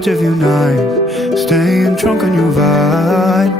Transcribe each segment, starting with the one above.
edge of your knife, staying drunk on your vibe.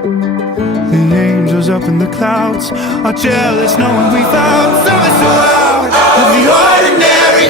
The angels up in the clouds are jealous knowing we found something so out of the ordinary.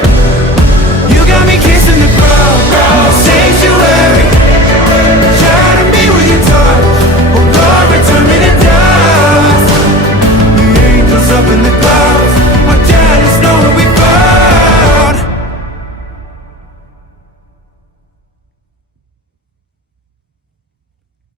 You got me kissing the ground, the sanctuary.